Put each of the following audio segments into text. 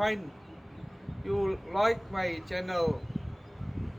find you like my channel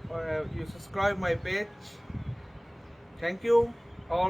or you subscribe my page. Thank you all.